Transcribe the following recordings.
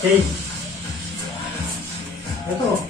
Okay. Ito. Oh.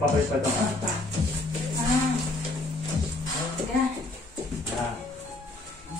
Papay pa ito. Yan.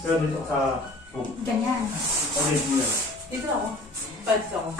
Sir, dito sa... Ganyan. Okay, dito. Dito ako. Pads ako.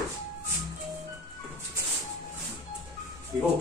Go.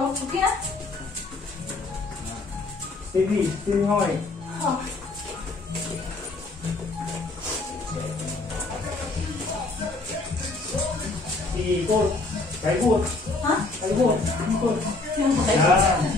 Oh, okay na? Steady. Steady mo eh. Oh. Ikot. Kaibot. Ha? Kaibot. Ikot. Yung patay. Yan.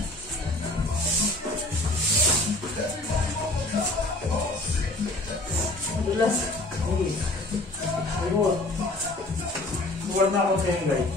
Dulas. Sige. Kaibot. Buwan na ako sa yung guys.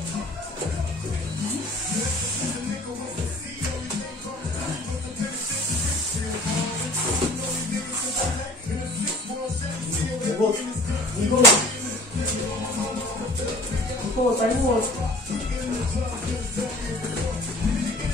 Ikot. Ikot. Ikot. Kaibot.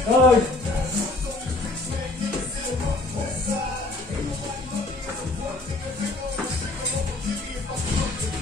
Ay!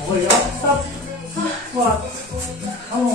Okay, stop! What? Ano?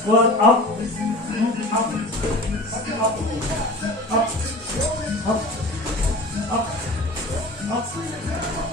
Squat up, up, up, up, up, up, up, up,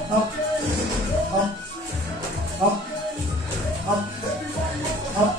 up, up, up, up.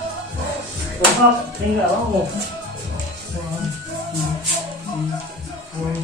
Up, tinggal ako. 1, 2, 3, 4, 5,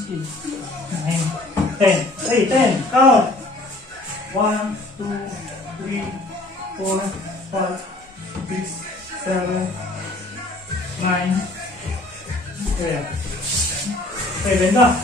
6, 7, 8, 9, 10. Hey, 10. Count. 1, 2, 3, 4, 5, 6, 7, 9. Okay. Okay, benda.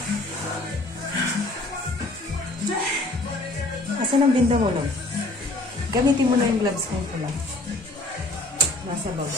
Asan ang binda mo, Lord? Gamitin mo na yung gloves mo pala. Nasa bag.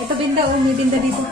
Ito binda, oh. May binda dito.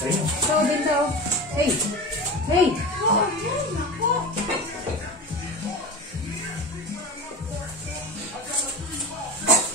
Ito, binda, oh. Hey! Hey!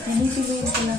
Nanitin mo yun pala.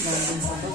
Lagyan sa bag.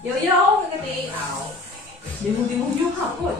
Yo-yo, kagati. Ow. Dimong-dimong yung hapon.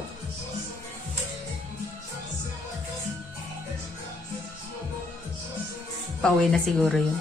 Pauwi na siguro yun.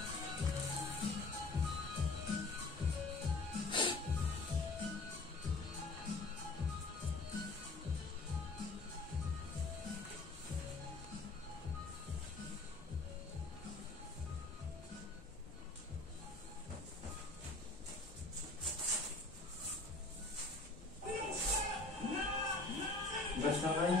Basta kayo.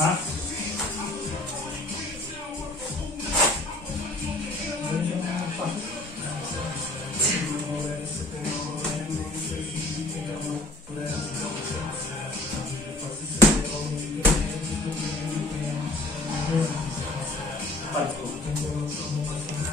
Ha?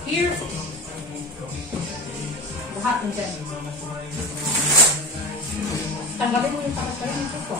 Here. Lahat ng dyan. Tanggapin mo yung takas pa rin ito ko.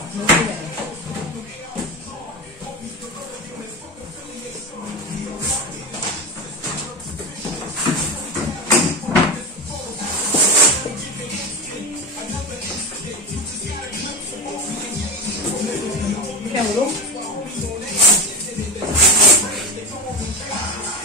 Kaya ulo?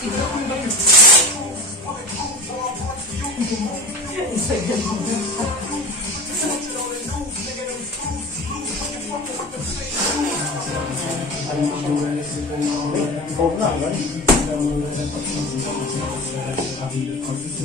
Ito ang ba yun? Isa yan.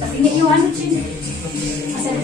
Tingnan nyo ano, Chin? Asan?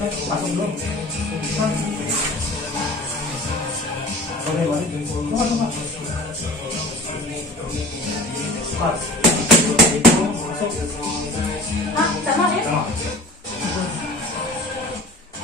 Pasok mo. Okay, wala. Tama. Pas. Pasok. Tama eh?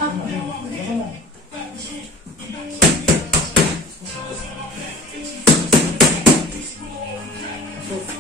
Tama.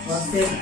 One step.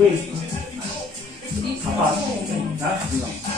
Wait. Apat. Ha?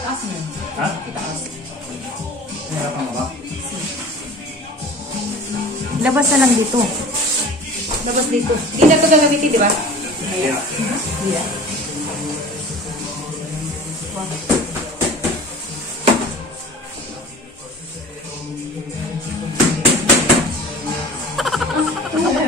Taas mo. Ha? Itaas. Nahirapan ka ba? Labas na lang dito. Labas dito. Di na ito gagamitin, di ba? Yeah. Yeah.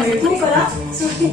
Ito pala? Sorry.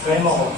Try mo ko.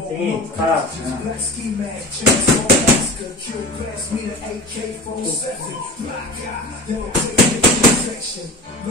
Sige, harap.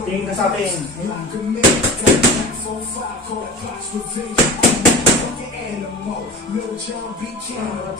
Tingin ka sa atin.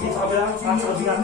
Sa kabila, sa kabila.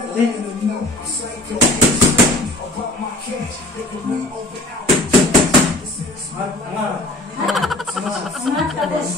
Angat tapos.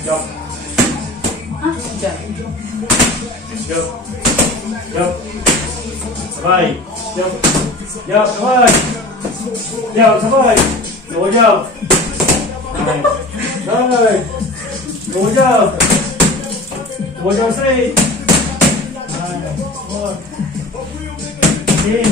Jump. Diyan. Jump. Jump. Sabay. Jump. Jump. Sabay. Jump. Sabay. Dua jump. Sabay. Dua jump. Dua jump straight. Chain.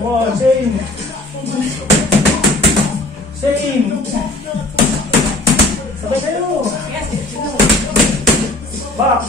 One. Chain. Chain. Sabay kayo. Back.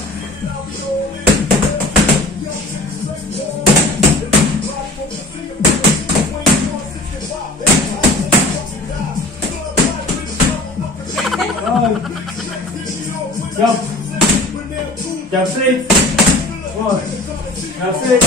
Jump. Jump straight. One. Jump straight.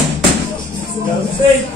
Jump straight.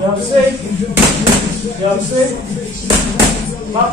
Jump straight. Jump straight. Back.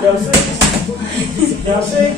Jump straight. Jump straight.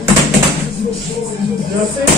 Jump straight.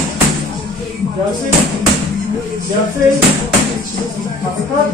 Jump straight. Jump straight. Uppercut.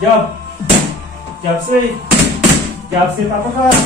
Jump. Jump straight. Jump straight uppercut.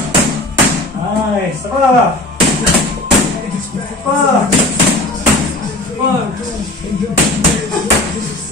Nice. Saka. Saka. One.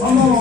One more.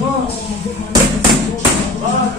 One. Back.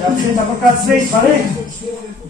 Jump straight, uppercut straight, balik.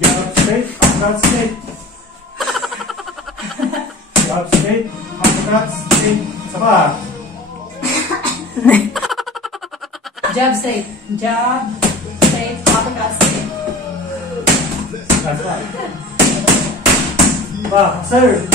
Jump straight, uppercut straight. Jump straight, uppercut straight. Saka. Jab straight. Jab straight. Uppercut straight. That's right. Faster.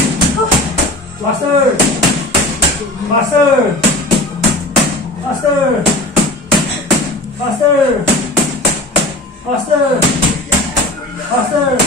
Faster. Faster. Faster. Faster. Faster. Faster.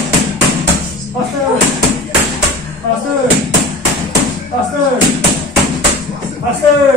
Faster. Faster. Faster. Faster.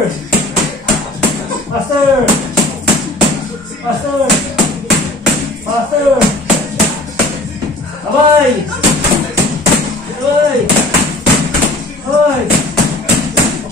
Faster. Faster. Faster. Abay. Abay. Abay.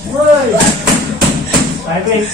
Abay. Wait.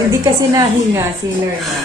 Hindi kasi nahinga si Lerna.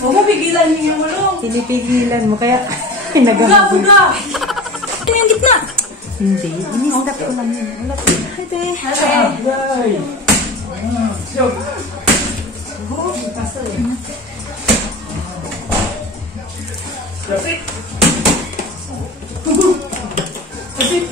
Huwag mo pigilan yung mulong. Pinipigilan mo, kaya Buga, pinagabot. buga. Ito yung gitna. Hindi, ini-stop ko lang yun. Wala po. Ito eh. Yay! That's it! That's it!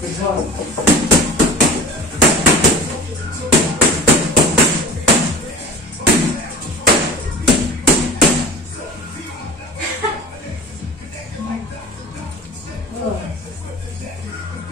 Good job.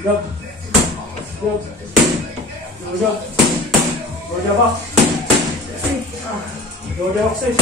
Go. Go. Go. Go bak. Go bak ses.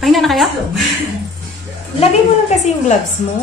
Pahinga na kaya? Lagay mo lang kasi yung gloves mo.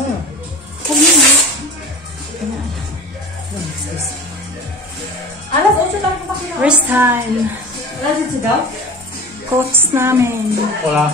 Alas 8 tayo pakita. First time. Alas 8 daw? Coach namin. Hola.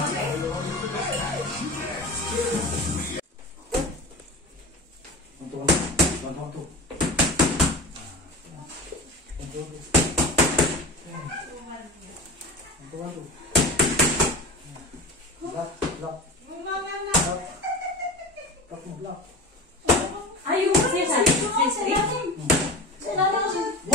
Ayun, sige.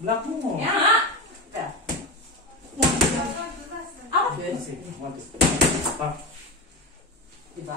Black mo. Yan. Ako. Back. Diba?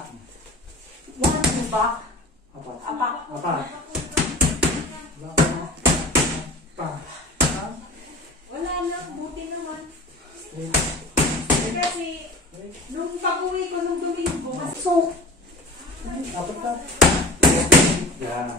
1, 2, back. Apa. Apa. Apa. Black mo. Pa. Wala na, buti naman. Kasi, nung pag-uwi ko, nung Domingo, so, Dapat ka. Yan.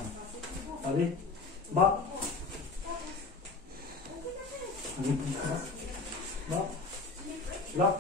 Tali. Back. Back. Black.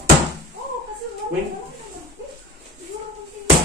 Wait.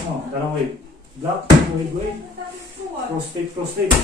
Oh, darang wait. Black. Wait, wait. Prostate, prostate.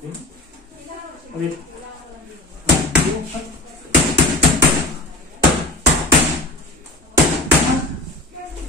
Okay. Wait.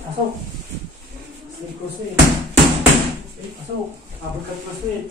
Pasok. Prostate, prostate. Pasok. Uppercut, prostate.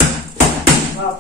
Black.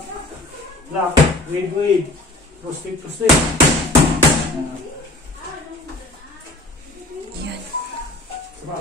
Black. Wait, wait. Prostate, prostate. Yan. Diba?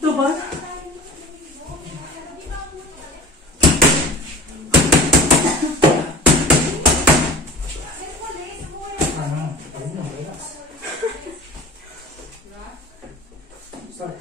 diba? Relax. Start.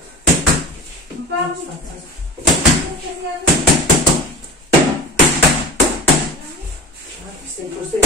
Stay, stay.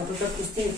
Uppercut, prostate.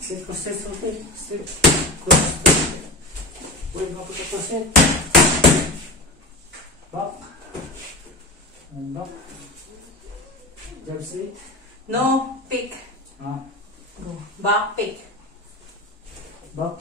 Stay, prostate, prostate. Stay, prostate. Wait, uppercut, prostate. Back. And back. Jab straight. No, pick. Ah, Go. Back, pick. back.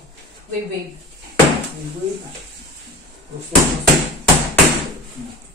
Wave, wave. And wait. Prostate, prostate.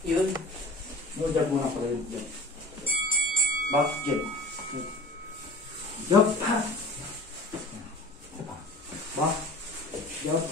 Yun. No, jab muna pala yun. Jab. Back, jab. Jab. Back. Jab.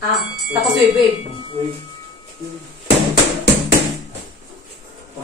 Ah, tapos wave, wave. Wait.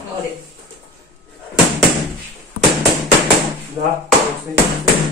Ulit. Black. Prostate, prostate.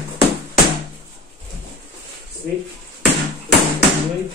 Straight. Wait.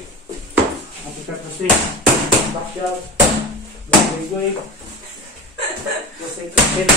Uppercut, prostate. Back jab. Black, wait, wait. Prostate, prostate.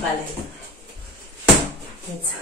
Bale. It's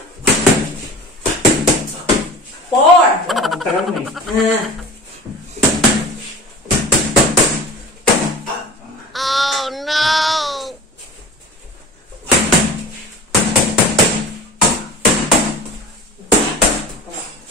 4. Ang tagal mo eh.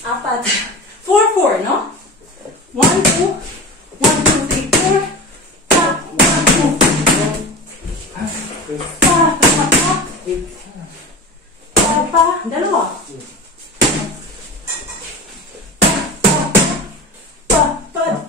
Apat. 4, 4, no? 1, 2, 1, 2, 3, 4. 1, 2. Dalawa.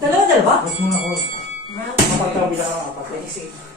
Dalawa. Cross muna, cross. Apat ka, bilang ka, apat.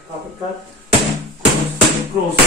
Apat ka. Cross.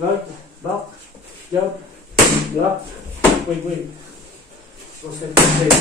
Guard, back, jump, block. Wait. Cross and straight.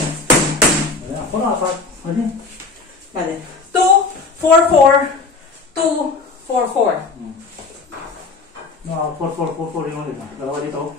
Ako na, apat. Ano yun? Bale. 2, 4, 4. 2, 4, 4. No, 4 yung ulit. Dalawa dito.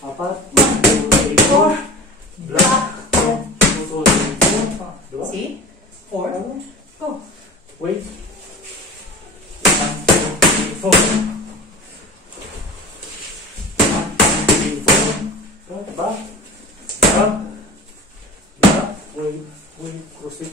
Apat. 1, 2, 3, 4. Block. 2, 3, 4. Diba? See? 4. Go. Wait. 1, 2, 3, 4. 1, 2, 3, 4. Back. Wait. Cross it.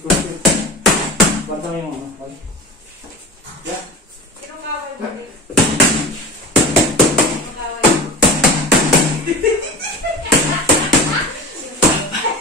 Bantang yung ano. Yeah.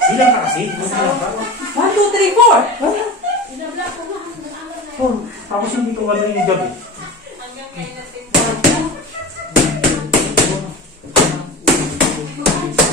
Bilang ka kasi. Bilang ka. 1, 2, 3, 4. Tapos hindi ko gano'n yung job eh.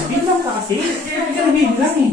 Bilang ka kasi. Hindi ka nabibilang eh.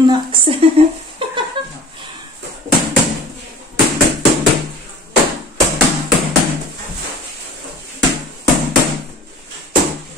Max.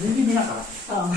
Hindi na ka. Oh.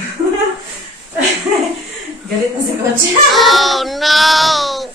Galit na si Coach. Oh no!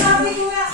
Sabi ko nga,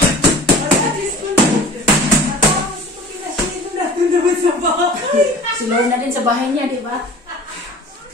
Si Lorna din sa bahay niya, di ba?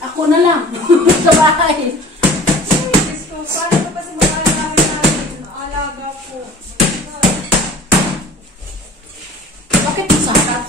Ako na lang sa bahay. paano ko pa si mga alaga ko? Bakit masakit?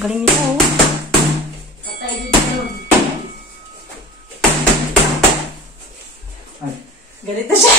Galing nito, oh. Patay din yun. Ay. Galit na siya.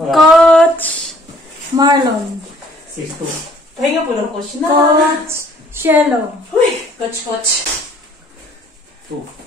Wala. Coach Marlon. 6-2. Pahinga po lang, Coach. Coach Cielo. Uy, Coach. 2.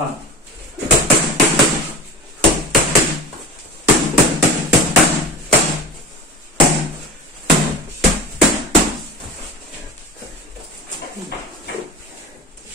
One.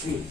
Three.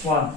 One.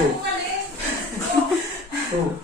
Two. Two.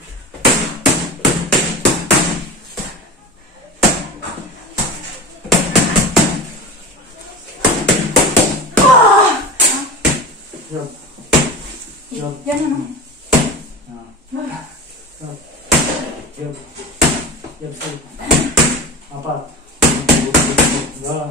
Jump. Jump. Yan ano. Jump. Jump. Jump straight. Apat. Yan.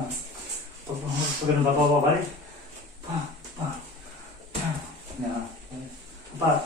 Pag ganun bababa balik. Pa. Yan. Apat.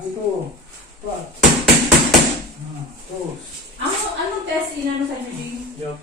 Ito. Apat. Two. Anong test inano sa inyo, Jing? Jump.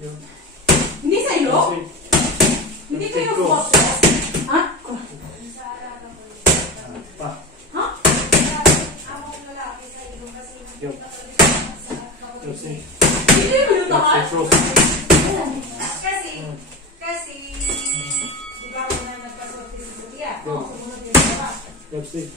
Jump. Hindi sa'yo? Straight. Hindi kayo Go. swap test? Ha? Pa. Ha? Jump. Jump straight. Hindi mo yung takas? Jump. Kasi, di ba ako na nagpasorti sa Sophia? Jump. Sumunod yung iba. Jump straight.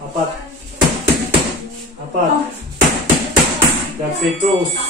Apat. Apat. Jump straight. Close. Siya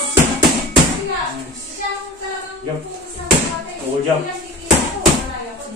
ang talagang Jump. focus na sa atin. Double jump. Ilang tingin ako, malaya ko.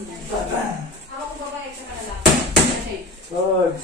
Ako kung babae sa kanila. Okay. Good. Isa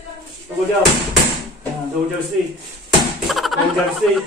lang ang shit. Double jump. Double jump straight. Double jump straight.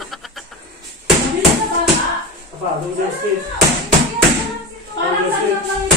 Mabilis na bata. Apa, double jump straight. Parang lang lang yung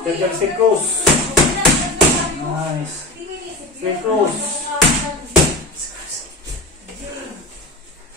Double jump straight close. Nice. Straight close.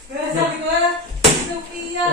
Kaya sabi ko, Sophia,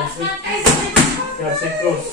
Jump straight close.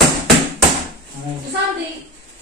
Nice. Sunday,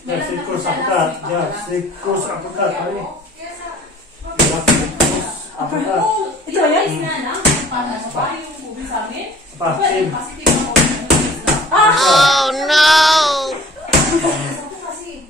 Jump straight close. Uppercut. Jump straight close. Uppercut. Hari. kaya sa Jump straight close. Uppercut. Ito yan? na lang. Para sa bahay yung kubi sa amin. Apa, Pwede, same. positive ako. Oh no! ako kasi.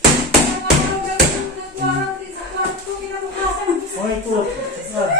Kaya nga parang nag-quarantine sa kwarto ko, kinabukasan. Okay, good.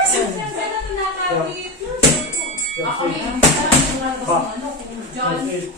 Siyempre na ito nakawit. Jump Ako straight. yung isa lang yung nalabas ng ano, kung Jump John. straight.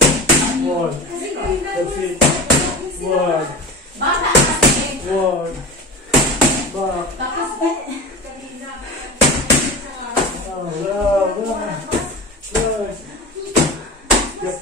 One. Kasi kahindan Jump mo straight. sila. One. Bata kasi. One. Back. Tapos, Kanina. Oh, wow. Good. Yep.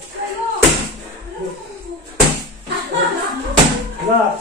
Relax.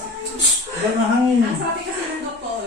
Huwag na hangin. ang sabi kasi ng doktor,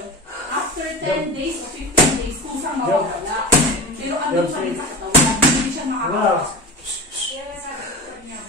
after 10 days o 15 days, kusang mawawala. Pero ano pa rin sa katawan, hindi siya Relax. makakawala.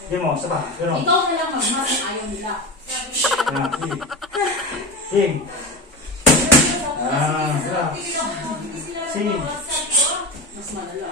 Hindi mo, saba. Gano'n. Ikaw na lang magmas ang ayaw nila. Yan, sige. Hing. Relax. Sige. Mas malala.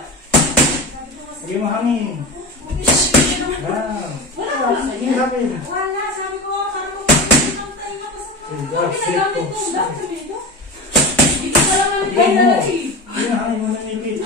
Hindi mo hangin. Yan. Wala naman Sige, sabi. Wala, sabi ko, parang magpapintay na ko sa mga. Relax. Ginagamit ko lang, sabihin ko. Ito pa lang ang Hindi kaya mo. lalaki. Hindi na hangin mo na nilipit.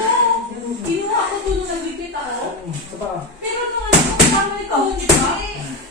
Kinuha ko tulong nag-repeat ako. Saba. Pero nung ano ko, kasama ito, di ba?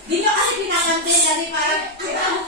Di nyo kasi pinakantay na rin parang,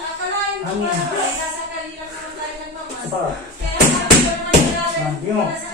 akalain mo Hangin. parang nasa kalilang naman tayo nagmamas. Saba. Kaya sabi ko naman nilalain Hindi mo. nasa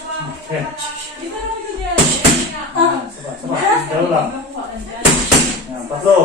bahay ka Yan. Di ba naman ito niya? Saba. Saba. Dalo lang. Nakuha ka dyan. Yan, tatlo.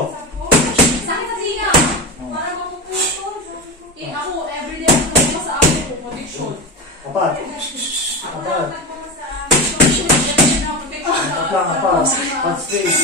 Sakit sa sina. Parang mapuputol. Eh ako, everyday ako nagpa sa ako kung conviction. Apat. Apat. Apat. Apat straight.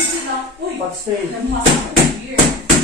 Uy, Apat straight. nagmasa ako ng beer.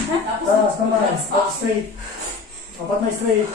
Tapos, Taas naman. Apat straight. Apat na straight.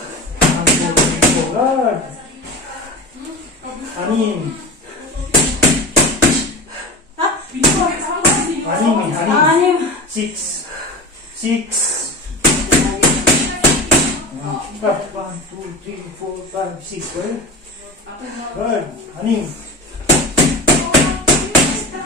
Good. Anim. Ha? pinipakit sa ako kasi Anim eh. Anim. Anim. Six. Six. 1, 2, 3, 4, 5, 6. Well, good. Anim.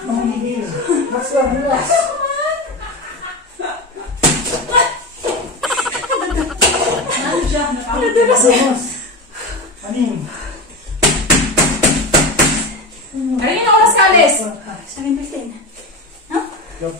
Mamigil. Relax lang. Relax. nandiyan, napakit. Mas. Anim. Karin yung oras kalis. 7:15. Jump.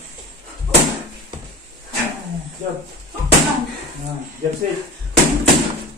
Jump. Jump straight.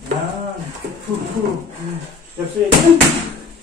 Yan. Jump straight.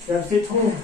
Jump straight home.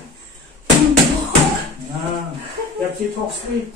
Yan. Jump straight walk straight.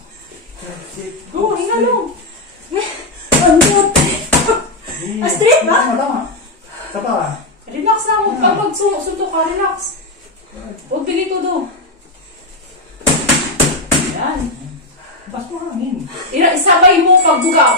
Jump straight. Oh, walk hinga straight. lang. Ano? Di. Ah, straight ba? Tama, tama. Isa pa. Relax lang, huwag kang magsuntok ka, relax. Huwag pilito do. Yan. Bas mo hangin. Isabay mo pagbugaw.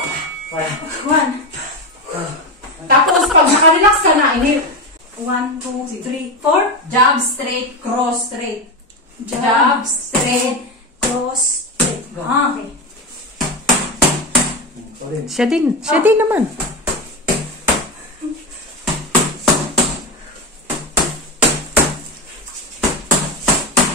Fine. 1. Tapos, pag nakarelax ka na, inhale. 1, 2, 3, 4. Jab, straight, cross, straight. Jab, straight, cross, straight. Go. Ah, okay. Sorry. Siya din naman.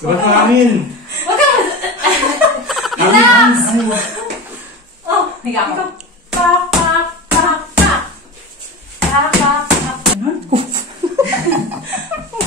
Diba sa amin? Relax! Oh, Higa ako. pak, pak, pak, pak. Pak, pak, pak. Ganun?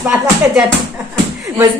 Bahala ka dyan. Yes.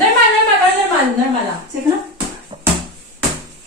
Normal lang. Sige na.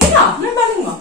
Higa, normalin mo.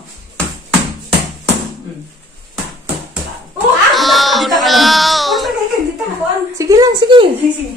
Oh, Dito ka lang. oh, tagay ka. Dito ako. Sige lang, sige. Sige, sige.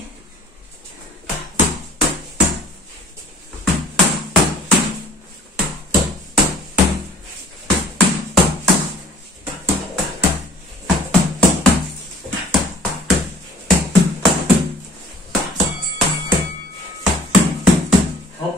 Up.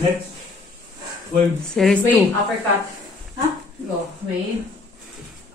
Next. Wave. Series Wave, 2. uppercut. Ha? Go. Wave,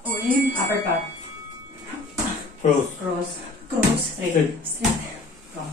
Wave, uppercut. Cross. Cross. cross, Straight. straight. Go.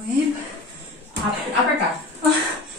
Wave, Uppercut.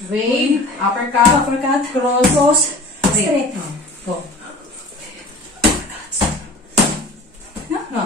Wave, uppercut. uppercut, cross, straight. Go. No.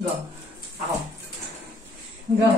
Go. Ako. Go.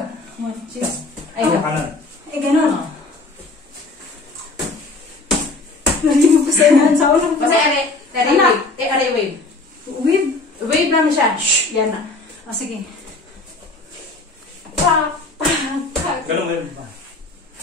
Sige. Ay, go. Kanan. Eh, ganun. Hindi mo gusto yan sa ulo. Basta wave. Wave. Wave. Wave lang siya. Shh. Yan na. Ah, sige. Ganun wave.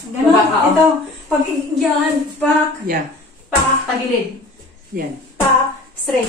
Ganun. Baba, oo. Ito. Pag yan, back, Yeah. Pa, tagilid. Yan. back, straight.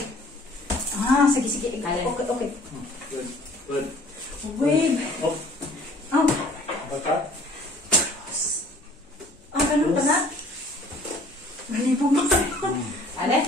Ah, sige, sige. Alin? Okay, okay. Good. Good. Wave. Up. Oh. Uppercut. Ah, ganun pala. Malibog mo. Ale?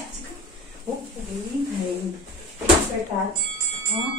Oh, wave. Uppercut. Oh.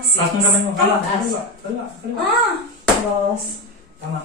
Taas ng kamay mo. Kala. Kala. Kala. Kala. Ah. Cross. Tama.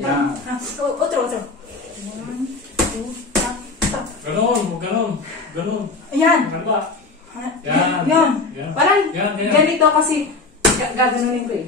Yan. Ah, otro. 1, 2, tap, tap. Ganun. Ganun. Ganun. Ayan. Kala. Ah, Yan. Yan. Yan. Parang Yan. Yan. ganito kasi gaganunin ko eh.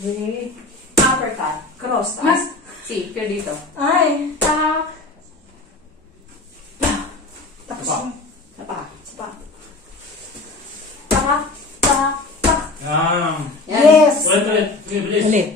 Wave, uppercut, cross. Mas, see, feel dito. Ay. Tak, Tapos Sapa. yung sapa. sapa. Tak, tak, tak. Yan. Yan. Yes. Ulit. Sige, bilis. Ulit.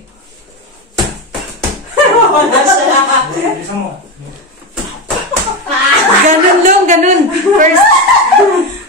Wala siya. Bilisan mo. Ganun lang, ganun. First.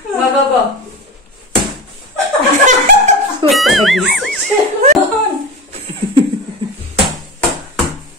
Go, go, go.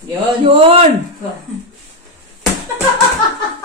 Yun. Yun. Go.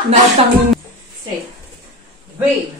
Natang. Straight. Wave,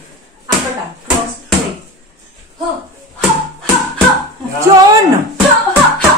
uppercut, cross, straight. Huh. Yun.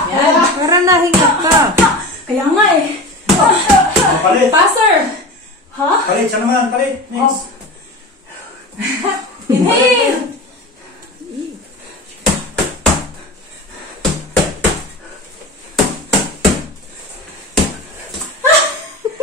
Yan. Para nahinga ka. Kaya nga eh. Palit. Faster. Ha? Palit. Siya naman. Palit. Next. Inhale.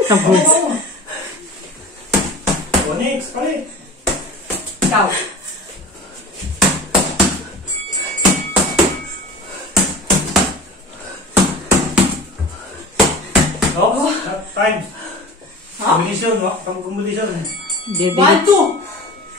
Sabog. O, next. Palit. Ikaw. Oh. Time. Ha? Combination. Combination. 1, 2.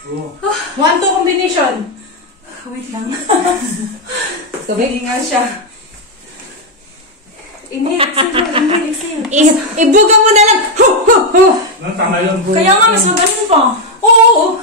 Oh. 1, 2 combination. Wait lang. Tubig nga siya. Inhale, exhale. Ibuga mo na lang. Nang tama yun. Kaya nga, mas magaling pa. Oo.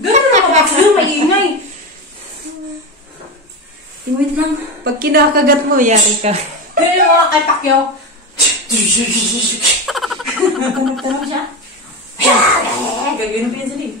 Ganun na mga yung maingay. Wait lang. Pag kinakagat mo, yari ka. Pero yung mga kay Pacquiao. Nagtanong siya. Gagawin pa yun sila eh.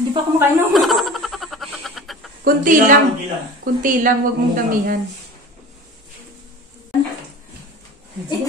Hindi pa ako makainom. Kunti lang. Kunti lang. Kunti lang, wag mong damihan. 8,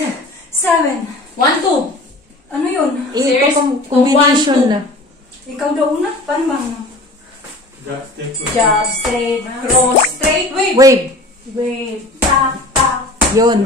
7. 1, 2. Ano yun? Serious? Combination 1, 2. na. Ikaw daw una? Paano ba? Just take two. Jab, straight, cross, straight, wave. Wave. Wave, tap, tap. Yun.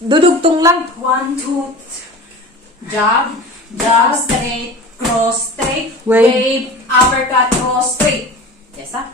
Dudugtong lang. 1, 2. Jab, jab, straight, cross, straight, Wave. wave, uppercut, cross, straight. Yes, ha?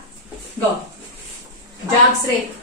Go. Jab straight,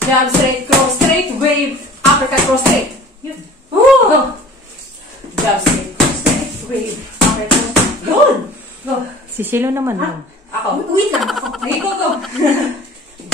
cross, straight, wave, uppercut, cross, straight. Yun. Go. Jab straight, cross, straight, wave, uppercut, cross, straight. Yun. Go. Si Shilo naman. Ha? oh. Ako. Wait lang. Ako. Ay, go, go.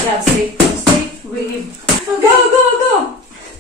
Jab straight, cross, straight, wave. Go.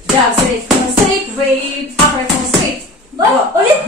Jab straight, cross, straight, wave, uppercut, cross, straight. Go. Ulit.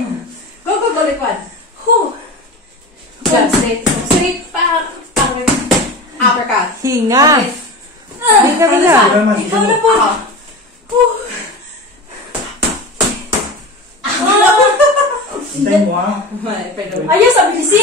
Go, ulit one. Jab straight, cross, straight, uppercut. Hinga. Ulit. Hinga. Ikaw na po. Hintayin mo ha. Ayos, sabi kasi.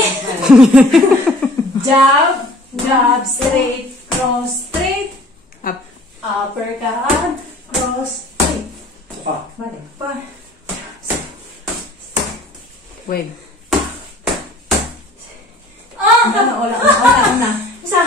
Jab, straight, cross, straight. Up. Uppercut, cross, straight. Pa. Mali. Wave. Una. Isa.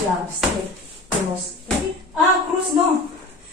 Jab, straight, cross, straight. Cross no.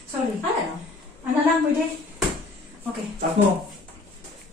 Sorry. Ano? Ano lang, pwede? Okay. Tap mo.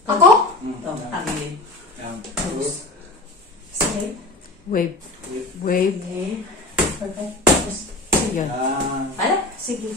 Ako? Yan. Tangilin. Yan. Straight. Wave. Wave. Perfect. Cross. Yan. Yan. Ano? Sige.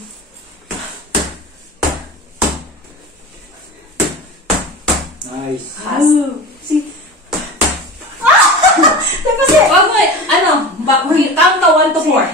Nice. Si. Wag mo count ka 1 to 4.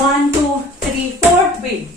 1, 2, 3, 4, wave.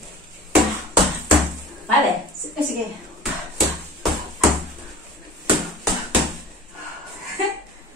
Vale. Sige.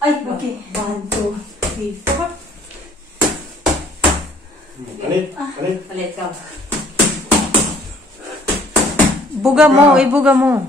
Ay, okay. 1, 2, 3, 4. Palit. Palit ka. Buga mo. Ibuga mo.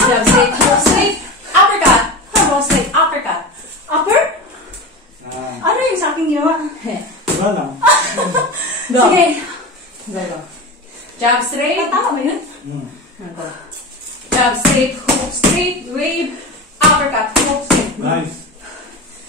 Jab straight, cross straight, uppercut. Cross straight, uppercut. Upper? Yan. Ano yung sa aking ginawa? Wala lang. Go. Sige. Go. Jab straight. Tama ba yun? Go. Jab straight, hook straight, wave, uppercut, hook straight. Nice.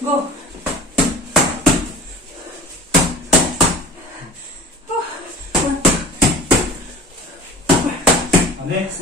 Go. Next.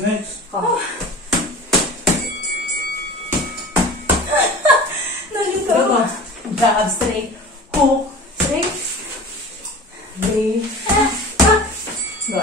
Nalito. Go. Jab straight, hook straight, wave. Go.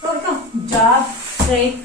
Ikaw. Jab straight.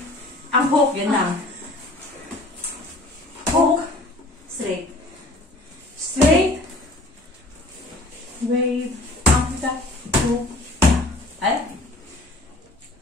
Ang hook, yun lang. Hook, straight. Straight, wave, uppercut, hook. Ay?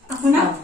Ako na.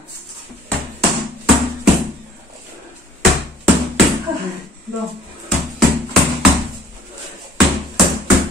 Go.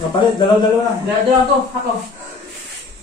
Palit. Dalaw-dalaw lang. Dalawa ko. Ako.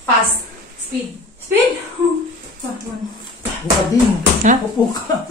Fast. Speed. Speed. Buka din. Ha? Upo ka.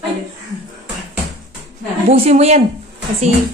Palit. Busin mo yan. Kasi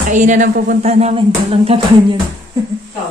kainan ang pupunta namin. Walang gagawin yan. Go.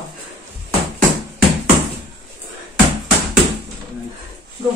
Go.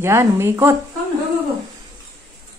Yan, umikot. Go.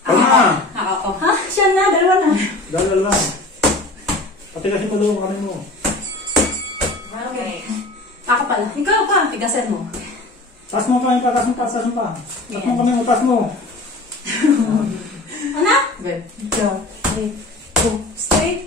Tama. Ako. Ha? Siya na. Dalawa na. Dalaw lang. Pati kasi tulungan kami mo. Okay. Ako pala. Ikaw pa. Tigasan mo. Taas mo kami pa. Taas mo. Taas mo kami mo. Taas mo. Ano? Good. Jab straight, hook straight.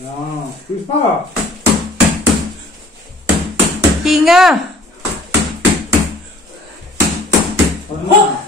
Yan. Squeeze pa. Hinga. Ano Hook. na?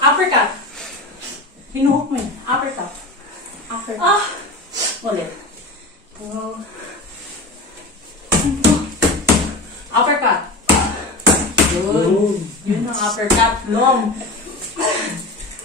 Uppercut. Hinuhook mo yun. Uppercut. Uppercut. Ulit. Go. Uppercut. Good. Yun. Yun ang uppercut. Long.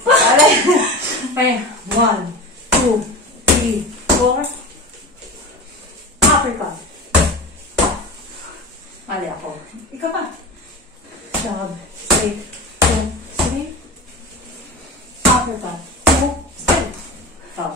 Alright. Okay. 1, 2, 3, 4. Uppercut. Mali ako. Ikaw pa. Jab, straight, hook, straight. Uppercut, hook, straight. Come.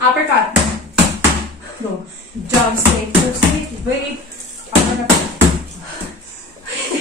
Uppercut. Go. Jab, straight, hook, straight. Wave. Uppercut.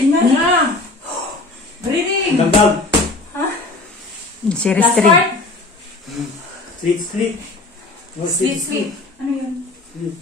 Na. Breathing. Dagdag. Series Last 3. part. Street. No, Sleep, sleep. Ano yun? Street.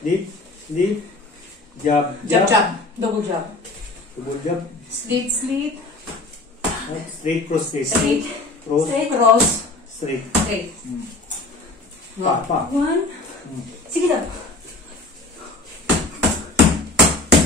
Slip, slip. Jab, Jab, jab. jab. Double jab. Double jab. Slit, slit. Straight, cross, straight. Straight. Cross, Straight. Cross. straight. Straight. Pa. One. Sige daw.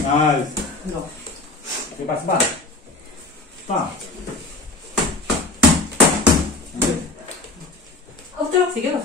Nice. Go. Okay, pas ba? Pa. Okay. Outro. Sige daw.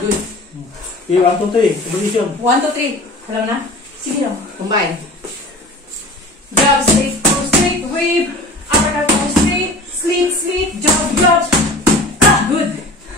Good. Okay, 1, 2, 3. Position. 1, 2, 3. Alam na? Sige daw. Combine. Jab, straight, cross, straight, wave. Uppercut, cross, straight. Slit, slit. Jab, jab. Good.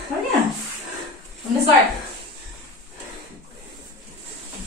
Ano yan? From the start.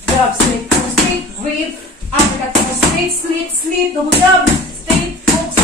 Jab, straight, cross, straight, wave. Uppercut, cross, straight, slit, slit. Double jab. Straight, cross,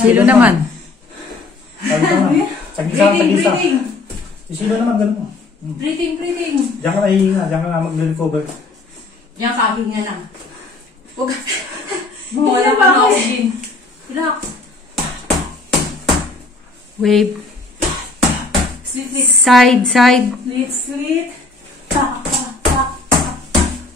Silo naman. Sabi ka na. Sagisa, Breathing, sagisa. breathing. Sisilo naman, ganun mo. Breathing, breathing. Diyan ka nahihinga, diyan ka na mag-recover. Yan, kahinga lang. Huwag ka. Wala pa ako. oxygen. Relax. Wave. Slit, slit. Side, side. Slit, slit. Tak, tak, tak, tak.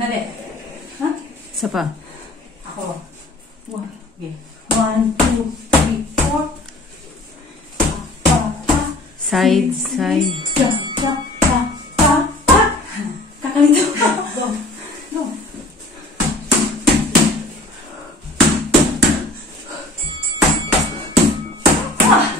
Dali. Ha? Isa pa. Ako. One. Okay. 1, 2, 3, 4. Side, side. Ta, ta, ta, ta, ta. Kakalito. Go. Go.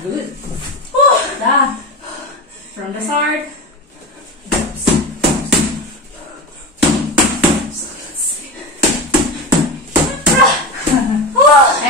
Good. Da. From the start.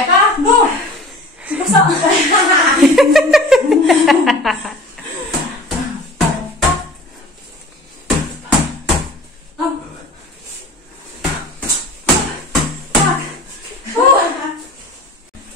Eka, go. Sige,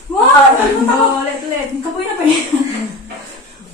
wow! Ulit. Kapoy na pa yun.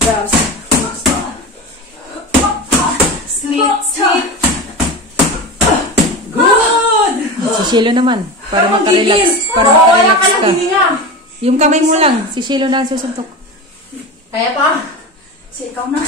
Jabs. Slit, slit. Good! Si Shilo naman. Para Ako makarelax. gigil. Para Oo, wala makarelax ka ka. lang hininga. Yung kamay mo lang. Si Shilo na ang susuntok. Kaya pa? Si ikaw na.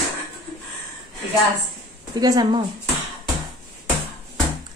Tigas. Tigasan mo.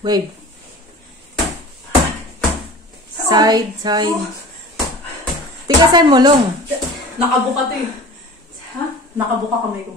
Wave. Side, side. Tigasan mo, Long. Nakabuka to eh. Ha? Nakabuka kamay ko.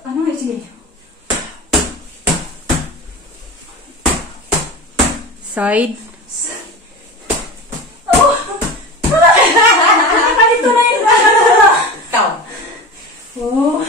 Ano eh? Sige. Side. Nakalito na yun. Ikaw. Oh.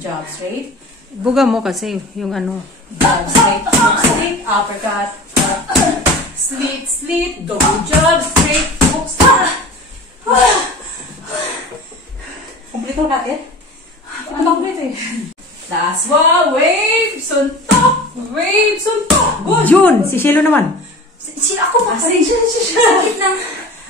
Jab straight. Buga mo kasi yung ano. Jab straight. Straight. Uppercut. Slit, slit. Double jab. Straight. Hooks. Kumplito natin? Ano ba kumplito eh? Last one. Wave. Suntok. Wave. Suntok. Good. Jun! Si Shilo naman. Si ako pa. Sakit lang.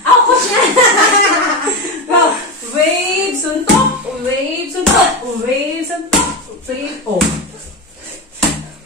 Ako siya. Wow. Wave, suntok. Wave, suntok. Wave, suntok. Wave, oh.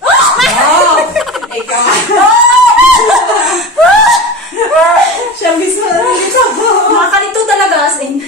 Wow. Ikaw. Siya mismo. Nakakalito talaga as in.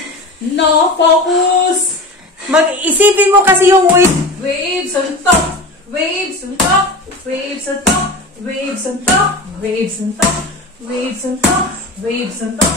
No, focus. Mag-isipin mo kasi yung wave. Wave, suntok. Wave, suntok. Wave, suntok. Wave, suntok. Wave, suntok. Wave, suntok. Wave, suntok.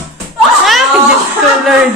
Diyos ko, Lord.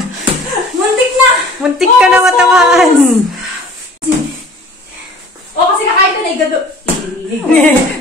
Muntik na. Muntik ka na matamaan. O, kasi kakain ka na igado.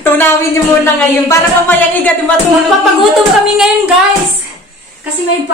Tunawin niyo muna ngayon. Para mamaya ni God matulog. Papagutom kami ngayon, guys. Kasi may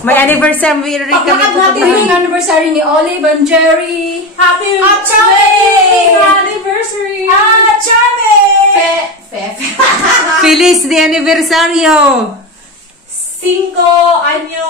May anniversary kami. paglakad natin yung anniversary ni Olive and Jerry. Happy anniversary! Feliz de aniversario. 5 año.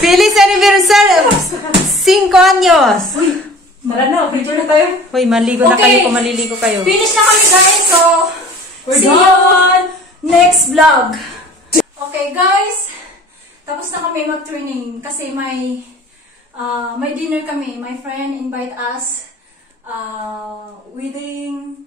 Feliz aniversario. 5 años. Tara na, picture na tayo. Hoy, maligo na Okay. kayo kung maliligo kayo. Finish na kami, guys. So, We're see you on next vlog. Okay, guys. Tapos na kami mag-training kasi may dinner kami. My friend invite us wedding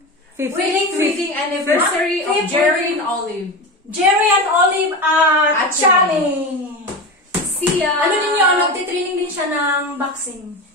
anniversary of Jerry and Olive. Jerry and Olive at Chami. Chami. See ya! Ano din yun, nagtitraining din siya ng boxing.